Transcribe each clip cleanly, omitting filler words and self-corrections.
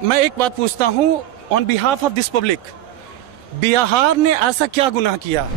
मैं एक बात पूछता हूँ on behalf of this public, Bihar ने ऐसा क्या गुनाह किया,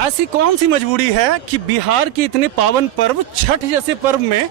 ऐसी कौन सी मजबूरी है कि बिहार के इतने पावन पर्व छठ जैसे पर्व में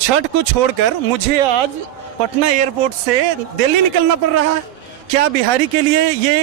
छठ को छोड़कर मुझे आज पटना एयरपोर्ट से दिल्ली निकलना पड़ रहा है। क्या बिहारी के लिए ये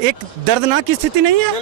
एक दर्दनाक स्थिति नहीं है?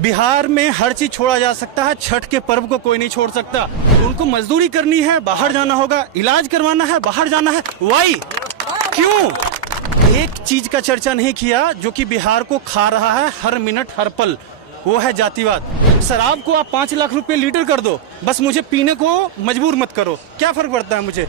बिहार में हर चीज छोड़ा जा सकता है, छठ के पर्व को कोई नहीं छोड़ सकता। उनको मजदूरी करनी है, बाहर जाना होगा, इलाज करवाना है, बाहर जाना है। वाई? क्यों? एक चीज का चर्चा नहीं किया जो कि बिहार को खा रहा है हर मिनट हर पल, वो है जातिवाद। शराब को आप 5 लाख रुपए लीटर कर दो, बस मुझे पीने को मजबूर मत करो, क्या फर्क पड़ता है मुझे?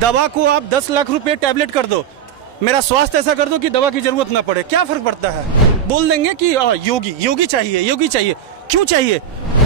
दवा को आप 10 लाख रुपए टैबलेट कर दो, मेरा स्वास्थ्य ऐसा कर दो कि दवा की जरूरत ना पड़े, क्या फर्क पड़ता है? बोल देंगे कि योगी चाहिए, योगी चाहिए। क्यों चाहिए?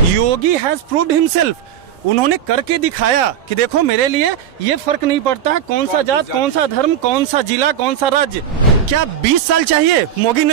योगी हैज प्रूव्ड हिमसेल्फ, उन्होंने करके दिखाया कि देखो मेरे लिए ये फर्क नहीं पड़ता है कौन सा जात, कौन सा धर्म, कौन सा जिला, कौन सा राज्य। क्या 20 साल चाहिए? योगी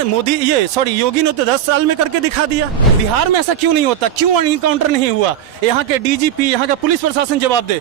ने तो 10 साल में करके दिखा दिया। बिहार में ऐसा क्यों नहीं होता? क्यों इनकाउंटर नहीं हुआ? यहाँ के डीजीपी, यहाँ का पुलिस प्रशासन जवाब दे।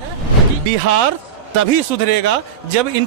बिहार तभी सुधरेगा जब इन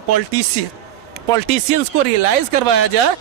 पॉलिटिशियंस को रियलाइज करवाया जाए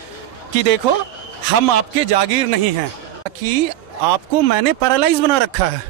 कि देखो हम आपके जागीर नहीं हैं, कि आपको मैंने पैरालाइज बना रखा है।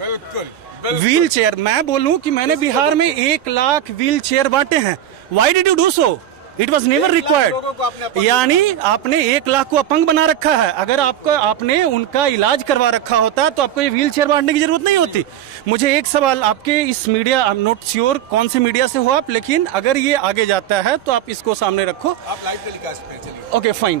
व्हील चेयर, मैं बोलूं कि मैंने बिहार में 1 लाख व्हील चेयर बांटे हैं। Why did you do so? It was never required. यानी आपने 1 लाख को अपंग बना रखा है। अगर आपने उनका इलाज करवा रखा होता तो आपको ये व्हील चेयर बांटने की जरूरत नहीं होती। मुझे एक सवाल, आपके इस media, I am not sure कौन से मीडिया से हो आप, लेकिन अगर ये आगे जाता है तो आप इसको सामने रखो। आप लाइव टेलीकास्ट पे चलिए। Okay fine,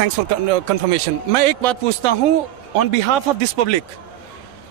thanks for confirmation. मैं एक बात पूछता हूँ on behalf of this public,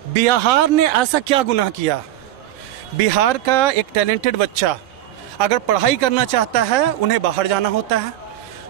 Bihar ने ऐसा क्या गुनाह किया? बिहार का एक टैलेंटेड बच्चा अगर पढ़ाई करना चाहता है उन्हें बाहर जाना होता है,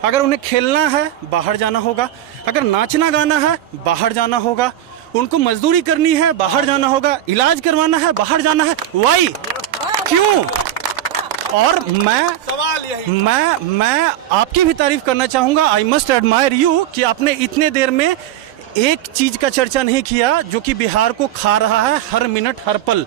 अगर उन्हें खेलना है बाहर जाना होगा, अगर नाचना गाना है बाहर जाना होगा, उनको मजदूरी करनी है बाहर जाना होगा, इलाज करवाना है बाहर जाना है। वाई? क्यों? और मैं आपकी भी तारीफ करना चाहूंगा। आई मस्ट एडमायर यू कि आपने इतने देर में एक चीज का चर्चा नहीं किया जो कि बिहार को खा रहा है हर मिनट हर पल,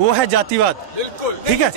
वो है जातिवाद। ठीक है,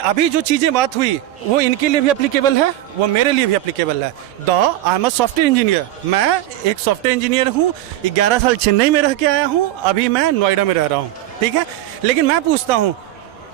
अभी जो चीजें बात हुई वो इनके लिए भी एप्लीकेबल है, वो मेरे लिए भी एप्लीकेबल है। I am a software engineer, मैं एक सॉफ्टवेयर इंजीनियर हूँ, 11 साल चेन्नई में रह के आया हूँ, अभी मैं नोएडा में रह रहा हूँ। ठीक है, लेकिन मैं पूछता हूँ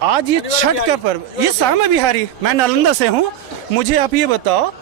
आज ये छठ का पर्व, ये शाम है बिहारी, मैं नालंदा से हूँ, मुझे आप ये बताओ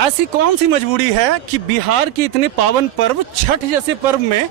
ऐसी कौन सी मजबूरी है कि बिहार के इतने पावन पर्व छठ जैसे पर्व में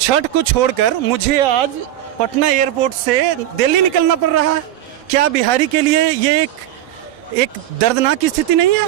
छठ को छोड़कर मुझे आज पटना एयरपोर्ट से दिल्ली निकलना पड़ रहा है? क्या बिहारी के लिए ये एक दर्दनाक स्थिति नहीं है?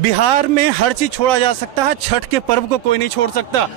बिहार में हर चीज छोड़ा जा सकता है, छठ के पर्व को कोई नहीं छोड़ सकता।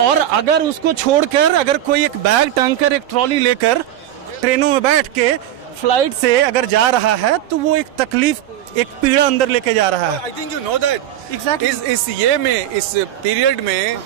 और अगर उसको छोड़कर अगर कोई एक बैग टांगकर, एक ट्रॉली लेकर ट्रेनों में बैठ के फ्लाइट से अगर जा रहा है तो वो एक तकलीफ, एक पीड़ा अंदर लेके जा रहा है। I think you know that. Exactly. इस पीरियड में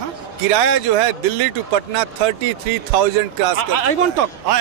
किराया जो है दिल्ली टू पटना 33,000 क्रॉस कर। आई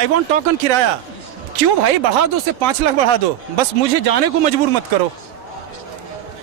वॉन्ट टॉक ऑन किराया। क्यों भाई? बढ़ा दो, से 5 लाख बढ़ा दो, बस मुझे जाने को मजबूर मत करो।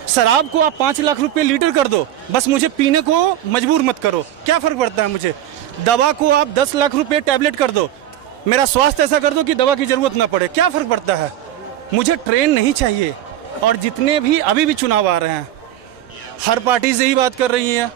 शराब को आप 5 लाख रुपए लीटर कर दो, बस मुझे पीने को मजबूर मत करो, क्या फर्क पड़ता है मुझे? दवा को आप 10 लाख रुपए टैबलेट कर दो, मेरा स्वास्थ्य ऐसा कर दो कि दवा की जरूरत ना पड़े, क्या फर्क पड़ता है? मुझे ट्रेन नहीं चाहिए। और जितने भी अभी भी चुनाव आ रहे हैं, हर पार्टी से ही बात कर रही है,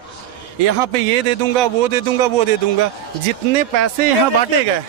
यहाँ पे ये दे दूंगा, वो दे दूंगा, वो दे दूंगा। जितने पैसे यहाँ बांटे गए,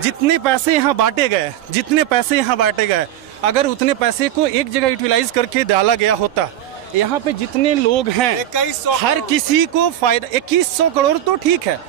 जितने पैसे यहाँ बांटे गए, अगर उतने पैसे को एक जगह यूटिलाइज करके डाला गया होता, यहाँ पे जितने लोग हैं हर किसी को फायदा। 2100 करोड़ तो ठीक है,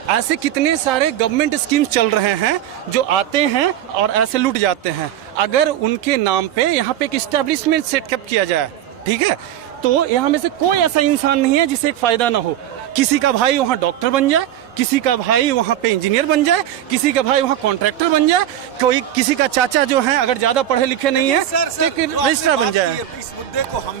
ऐसे कितने सारे गवर्नमेंट स्कीम्स चल रहे हैं जो आते हैं और ऐसे लूट जाते हैं। अगर उनके नाम पे यहाँ पे एक इस्टेब्लिशमेंट सेटअप किया जाए, ठीक है, तो यहाँ में से कोई ऐसा इंसान नहीं है जिसे एक फायदा ना हो। किसी का भाई वहाँ डॉक्टर बन जाए, किसी का भाई वहाँ पे इंजीनियर बन जाए, किसी का भाई वहाँ कॉन्ट्रैक्टर बन जाए, कोई किसी का चाचा जो है अगर ज्यादा पढ़े लिखे नहीं है तो एक रजिस्ट्रार बन जाए। इस मुद्दे को हम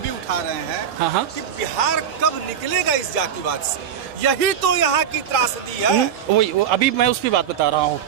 भी उठा रहे हैं। हाँ। कि बिहार कब निकलेगा इस जातिवाद से? यही तो यहाँ की त्रासदी है। वही अभी मैं उस पर बात बता रहा हूँ,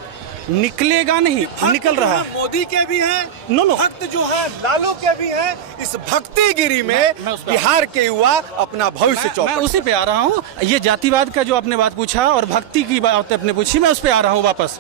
निकलेगा नहीं, निकल रहा है। मोदी के भी हैं, नो भक्त जो है लालू के भी हैं। इस भक्तिगिरी में बिहार के युवा अपना भविष्य चौपट। मैं उसी पे आ रहा हूँ। ये जातिवाद का जो आपने बात पूछा और भक्ति की बात आपने पूछी, मैं उस पे आ रहा हूँ वापस।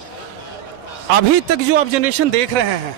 अभी तक जो आप जनरेशन देख रहे हैं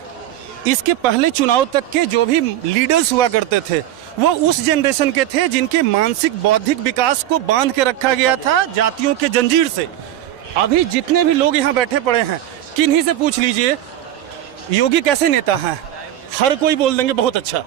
इसके पहले चुनाव तक के जो भी लीडर्स हुआ करते थे वो उस जनरेशन के थे जिनके मानसिक बौद्धिक विकास को बांध के रखा गया था जातियों के जंजीर से। अभी जितने भी लोग यहाँ बैठे पड़े हैं, किन्हीं से पूछ लीजिए योगी कैसे नेता हैं, हर कोई बोल देंगे बहुत अच्छा,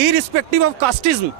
इरिस्पेक्टिव ऑफ कास्टिज्म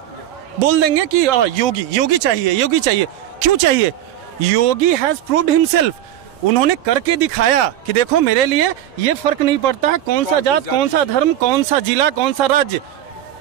बोल देंगे कि योगी योगी चाहिए, योगी चाहिए। क्यों चाहिए? योगी हैज प्रूव्ड हिमसेल्फ, उन्होंने करके दिखाया कि देखो मेरे लिए ये फर्क नहीं पड़ता है कौन सा जात, कौन सा धर्म, कौन सा जिला, कौन सा राज्य।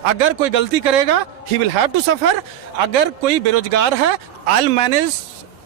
अगर कोई गलती करेगा he will have to suffer. अगर कोई बेरोजगार है I will manage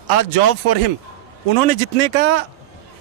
a job for him. उन्होंने जितने का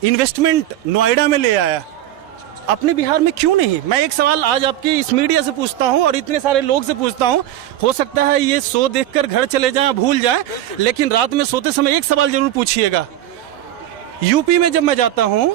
इन्वेस्टमेंट नोएडा में ले आया, अपने बिहार में क्यों नहीं? मैं एक सवाल आज आपके इस मीडिया से पूछता हूं और इतने सारे लोग से पूछता हूं, हो सकता है ये शो देखकर घर चले जाएं, भूल जाएं, लेकिन रात में सोते समय एक सवाल जरूर पूछिएगा। यूपी में जब मैं जाता हूं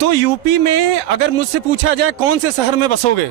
तो यूपी में अगर मुझसे पूछा जाए कौन से शहर में बसोगे,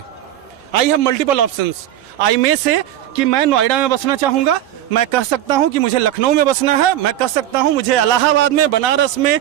आई हैव मल्टीपल ऑप्शंस। आई में से कि मैं नोएडा में बसना चाहूँगा, मैं कह सकता हूँ कि मुझे लखनऊ में बसना है, मैं कह सकता हूँ मुझे इलाहाबाद में, बनारस में,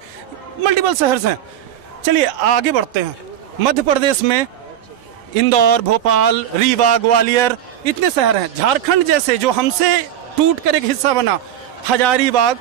मल्टीपल शहर हैं। चलिए आगे बढ़ते हैं। मध्य प्रदेश में इंदौर, भोपाल, रीवा, ग्वालियर, इतने शहर हैं। झारखंड जैसे जो हमसे टूट कर एक हिस्सा बना, हजारीबाग,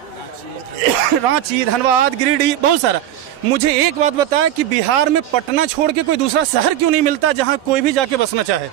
रांची, धनबाद, गिरिडीह, बहुत सारा। मुझे एक बात बताया कि बिहार में पटना छोड़ के कोई दूसरा शहर क्यों नहीं मिलता जहां कोई भी जाके बसना चाहे?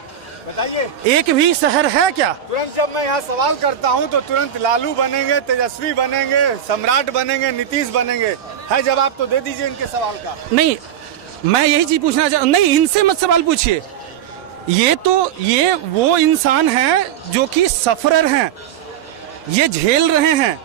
बताइए, एक भी शहर है क्या? तुरंत जब मैं यहाँ सवाल करता हूँ तो तुरंत लालू बनेंगे, तेजस्वी बनेंगे, सम्राट बनेंगे, नीतीश बनेंगे। है जवाब तो दे दीजिए इनके सवाल का। नहीं, मैं यही चीज पूछना चाहता। नहीं, इनसे मत सवाल पूछिए। ये वो इंसान हैं जो कि सफरर हैं, ये झेल रहे हैं,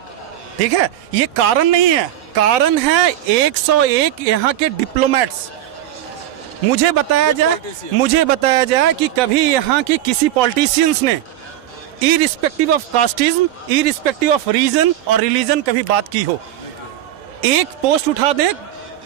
ठीक है? ये कारण नहीं है, कारण है 101 यहाँ के डिप्लोमेट्स। मुझे बताया जाए कि कभी यहाँ के किसी पॉलिटिशियंस ने irrespective of casteism, irrespective of region और रिलीजन कभी बात की हो। एक पोस्ट उठा दें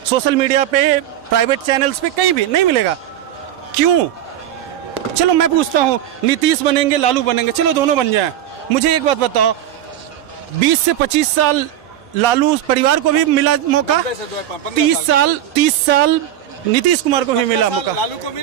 सोशल मीडिया पे, प्राइवेट चैनल्स पे, कहीं भी नहीं मिलेगा। क्यों? चलो मैं पूछता हूँ, नीतीश बनेंगे, लालू बनेंगे, चलो दोनों बन जाएं। मुझे एक बात बताओ, 20 से 25 साल लालू परिवार को भी मिला मौका, 30 साल नीतीश कुमार को भी मिला मौका,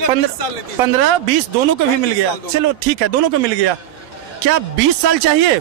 15-20 दोनों को भी मिल गया। चलो ठीक है, दोनों को मिल गया। क्या 20 साल चाहिए?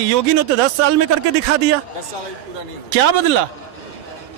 योगी ने तो 10 साल में करके दिखा दिया। 10 साल पूरा नहीं। क्या बदला?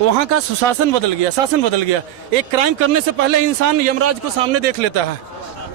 वहाँ का सुशासन बदल गया, शासन बदल गया। एक क्राइम करने से पहले इंसान यमराज को सामने देख लेता है,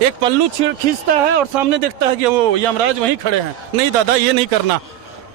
एक पल्लू खींचता है और सामने देखता है कि वो यमराज वहीं खड़े हैं। नहीं दादा, ये नहीं करना।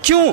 क्यों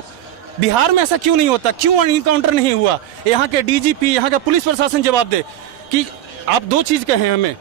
बिहार में ऐसा क्यों नहीं होता? क्यों इनकाउंटर नहीं हुआ? यहाँ के डीजीपी, यहाँ का पुलिस प्रशासन जवाब दे कि आप दो चीज कहें हमें,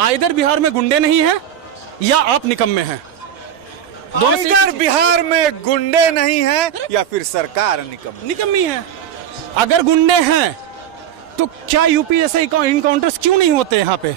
आइदर बिहार में गुंडे नहीं हैं या आप निकम्मे हैं। आइदर बिहार में गुंडे नहीं हैं या फिर सरकार निकम्मी है। अगर गुंडे हैं तो क्या यूपी जैसे इनकाउंटर्स क्यों नहीं होते यहाँ पे?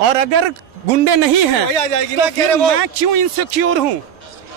और अगर गुंडे नहीं हैं तो फिर मैं क्यों इनसिक्योर हूँ?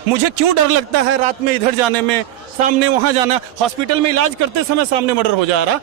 मुझे क्यों डर लगता है रात में इधर जाने में, सामने वहां जाना, हॉस्पिटल में इलाज करते समय सामने मर्डर हो जा रहा?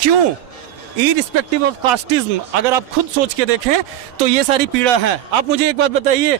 क्यों? इरिस्पेक्टिव ऑफ कास्टिज्म, अगर आप खुद सोच के देखें तो ये सारी पीड़ा है। आप मुझे एक बात बताइए,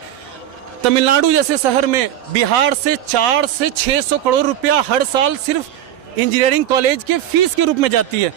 तमिलनाडु जैसे शहर में बिहार से 400 से 600 करोड़ रुपया हर साल सिर्फ इंजीनियरिंग कॉलेज के फीस के रूप में जाती है।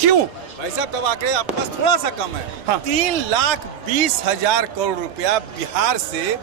क्यों? भाई साहब, तब आंकड़े आपके पास थोड़ा सा कम है। हाँ। 3,20,000 करोड़ रुपया बिहार से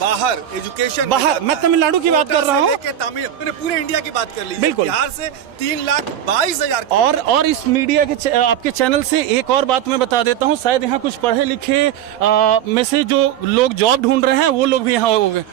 बाहर एजुकेशन बाहर, मैं तमिलनाडु की बात कर रहा हूँ, मैंने पूरे इंडिया की बात कर ली। बिल्कुल। बिहार से 3,22,000। और इस मीडिया के आपके चैनल से एक और बात मैं बता देता हूँ, शायद यहाँ कुछ पढ़े लिखे में से जो लोग जॉब ढूंढ रहे हैं वो लोग भी यहाँ हो गए।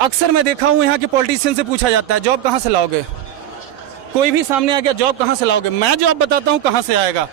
अक्सर मैं देखा हूँ यहाँ के पॉलिटिशियन से पूछा जाता है जॉब कहाँ से लाओगे? कोई भी सामने आ गया जॉब कहाँ से लाओगे? मैं जॉब बताता हूँ कहाँ से आएगा।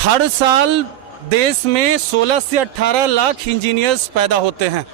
हर साल देश में 16 से 18 लाख इंजीनियर्स पैदा होते हैं,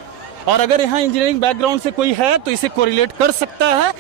और अगर यहाँ इंजीनियरिंग बैकग्राउंड से कोई है तो इसे कोरिलेट कर सकता है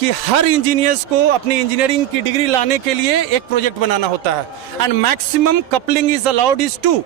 कि हर इंजीनियर्स को अपनी इंजीनियरिंग की डिग्री लाने के लिए एक प्रोजेक्ट बनाना होता है, and maximum coupling is allowed is 2।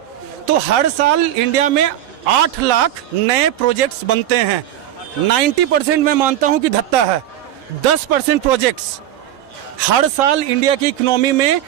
तो हर साल इंडिया में 8 लाख नए प्रोजेक्ट्स बनते हैं। 90% मैं मानता हूँ कि धत्ता है। 10% प्रोजेक्ट्स हर साल इंडिया की इकोनॉमी में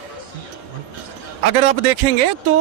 अगर आप देखेंगे तो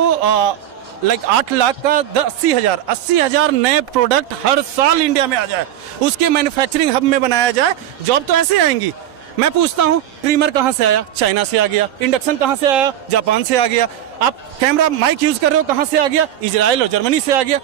8 लाख का 80,000 नए प्रोडक्ट हर साल इंडिया में आ जाए, उसके मैन्युफैक्चरिंग हब में बनाया जाए, जॉब तो ऐसे आएंगी। मैं पूछता हूँ ट्रिमर कहाँ से आया? चाइना से आ गया। इंडक्शन कहाँ से आया? जापान से आ गया। आप कैमरा माइक यूज कर रहे हो, कहाँ से आ गया? इजराइल और जर्मनी से आ गया।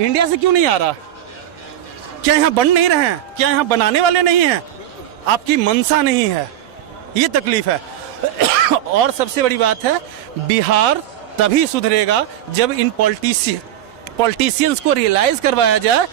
इंडिया से क्यों नहीं आ रहा? क्या यहाँ बन नहीं रहे हैं? क्या यहाँ बनाने वाले नहीं हैं? आपकी मंशा नहीं है, ये तकलीफ है। और सबसे बड़ी बात है, बिहार तभी सुधरेगा जब इन पॉलिटिशियंस को रियलाइज करवाया जाए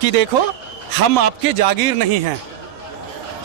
कि देखो हम आपके जागीर नहीं हैं,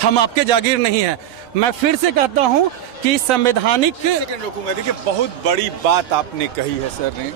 हम आपके जागीर नहीं हैं। मैं फिर से कहता हूं कि संवैधानिक सेकंड रोकूंगा। देखिए, बहुत बड़ी बात आपने कही है सर ने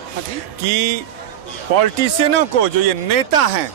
कि पॉलिटिशियनों को, जो ये नेता हैं,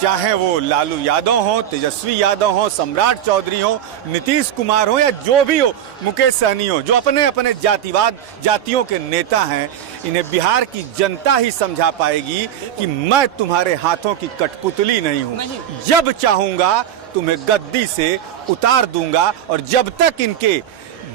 चाहे वो लालू यादव हो, तेजस्वी यादव हो, सम्राट चौधरी हो, नीतीश कुमार हो या जो भी हो, मुकेश सहनी हो, जो अपने अपने जातियों के नेता हैं, इन्हें बिहार की जनता ही समझा पाएगी कि मैं तुम्हारे हाथों की कठपुतली नहीं हूं। जब चाहूंगा तुम्हें गद्दी से उतार दूंगा, और जब तक इनके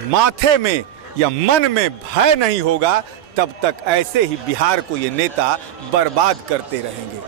माथे में या मन में भय नहीं होगा, तब तक ऐसे ही बिहार को ये नेता बर्बाद करते रहेंगे।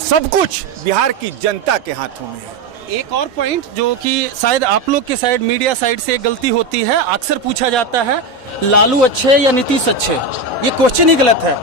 सब कुछ बिहार की जनता के हाथों में है। एक और पॉइंट जो कि शायद आप लोग के साइड, मीडिया साइड से गलती होती है, अक्सर पूछा जाता है लालू अच्छे या नीतीश अच्छे। ये क्वेश्चन ही गलत है।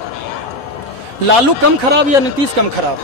लालू कम खराब या नीतीश कम खराब?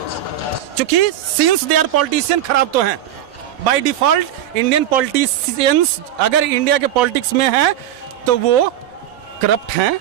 क्योंकि सिंस दे आर पॉलिटिशियन, खराब तो हैं बाय डिफॉल्ट। इंडियन पॉलिटिशियंस अगर इंडिया के पॉलिटिक्स में हैं तो वो करप्ट हैं,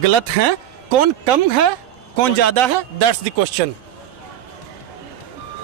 गलत हैं। कौन कम है, कौन ज्यादा है, that's the question.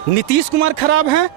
Nitish Kumar खराब हैं,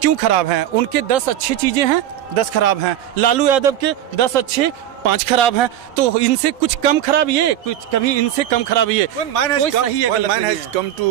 क्यों खराब हैं? उनके 10 अच्छी चीजें हैं, 10 खराब हैं। लालू यादव के 10 अच्छे, 5 खराब हैं। तो इनसे कुछ कम खराब ये, कुछ कभी इनसे कम खराब ये। One man has come to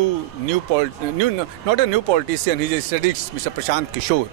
not a new politician. He's a strategist, Mr. Prashant Kishore,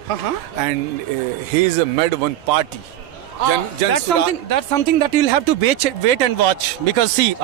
and he's made one party. That's something that you'll have to wait and watch, because see,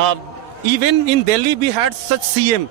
even in Delhi we had such CM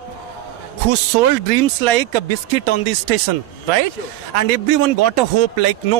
who sold dreams like a biscuit on the station, right? And everyone got a hope like, no,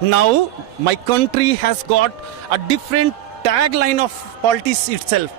now my country has got a different tagline of politics itself.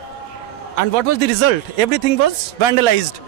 And what was the result? Everything was vandalized.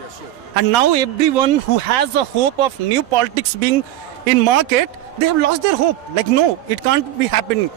And now everyone who has a hope of new politics being in market, they have lost their hope. Like, no, it can't be happening,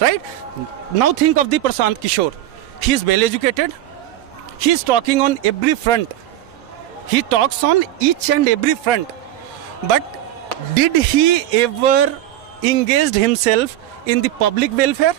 right? Now think of the Prashant Kishore. He is well educated. He is talking on every front. He talks on each and every front. But did he ever engage himself in the public welfare?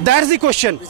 That's the question.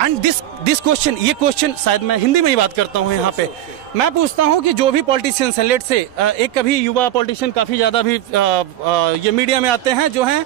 And this question, ये question शायद मैं हिंदी में ही बात करता हूँ यहाँ पे। मैं पूछता हूँ कि जो भी पॉलिटिशियंस हैं, लेट से एक कभी युवा पॉलिटिशियन काफी ज्यादा भी ये मीडिया में आते हैं, जो हैं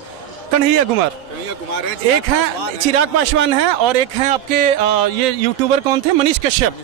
कन्हैया कुमार, एक है चिराग पासवान है, और एक है आपके ये यूट्यूबर कौन थे, मनीष कश्यप।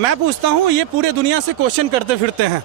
मैं पूछता हूँ, ये पूरे दुनिया से क्वेश्चन करते फिरते हैं,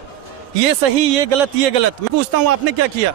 ये सही, ये गलत, ये गलत। मैं पूछता हूँ, आपने क्या किया?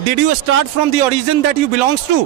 Did you start from the origin that you belongs to?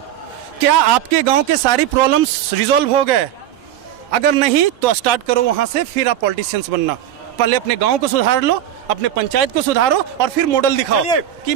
क्या आपके गांव के सारी प्रॉब्लम्स रिजॉल्व हो गए? अगर नहीं तो स्टार्ट करो वहां से, फिर आप पॉलिटिशियंस बनना। पहले अपने गांव को सुधार लो, अपने पंचायत को सुधारो, और फिर मॉडल दिखाओ कि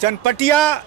चनपटिया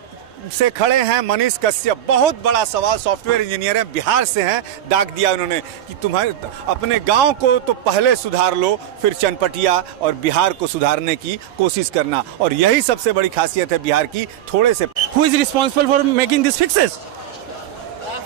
से खड़े हैं मनीष कश्यप। बहुत बड़ा सवाल, सॉफ्टवेयर इंजीनियर है, बिहार से हैं। दाग दिया उन्होंने कि तुम्हारे अपने गांव को तो पहले सुधार लो, फिर चनपटिया और बिहार को सुधारने की कोशिश करना। और यही सबसे बड़ी खासियत है बिहार की। थोड़े से who is responsible for making this fixes?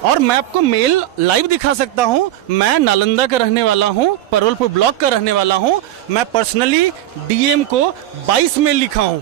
और मैं आपको मेल लाइव दिखा सकता हूं। मैं नालंदा का रहने वाला हूं, परवलपुर ब्लॉक का रहने वाला हूं। मैं पर्सनली डीएम को 22 मेल लिखा हूं।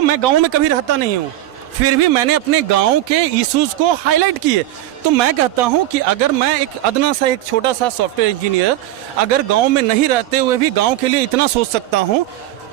मैं गांव में कभी रहता नहीं हूं, फिर भी मैंने अपने गांव के इश्यूज को हाईलाइट किए। तो मैं कहता हूं कि अगर मैं एक अदना सा, एक छोटा सा सॉफ्टवेयर इंजीनियर, अगर गांव में नहीं रहते हुए भी गांव के लिए इतना सोच सकता हूं,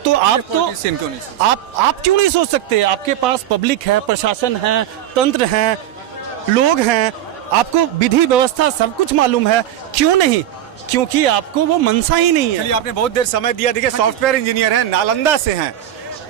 तो आप क्यों नहीं सोच सकते? आपके पास पब्लिक है, प्रशासन है, तंत्र है, लोग हैं, आपको विधि व्यवस्था सब कुछ मालूम है, क्यों नहीं? क्योंकि आपको वो मनसा ही नहीं है। चलिए, आपने बहुत देर समय दिया। देखिए, सॉफ्टवेयर इंजीनियर हैं, नालंदा से हैं,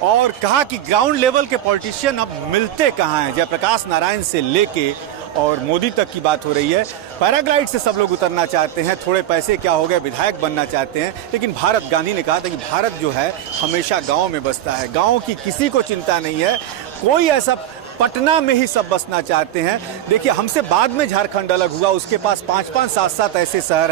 और कहा कि ग्राउंड लेवल के पॉलिटिशियन अब मिलते कहाँ हैं। जयप्रकाश नारायण से लेके और मोदी तक की बात हो रही है। पैराग्लाइड से सब लोग उतरना चाहते हैं, थोड़े पैसे क्या हो गए, विधायक बनना चाहते हैं। लेकिन भारत, गांधी ने कहा था कि भारत जो है हमेशा गांव में बसता है, गांव की किसी को चिंता नहीं है। कोई ऐसा पटना में ही सब बसना चाहते हैं। देखिए, हमसे बाद में झारखंड अलग हुआ, उसके पास 5-5, 7-7 ऐसे शहर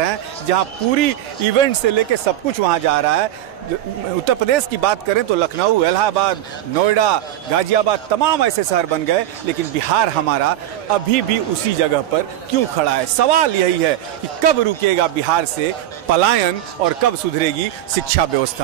हैं जहां पूरी इवेंट से लेके सब कुछ वहां जा रहा है। उत्तर प्रदेश की बात करें तो लखनऊ, इलाहाबाद, नोएडा, गाजियाबाद तमाम ऐसे शहर बन गए, लेकिन बिहार हमारा अभी भी उसी जगह पर क्यों खड़ा है? सवाल यही है कि कब रुकेगा बिहार से पलायन और कब सुधरेगी शिक्षा व्यवस्था।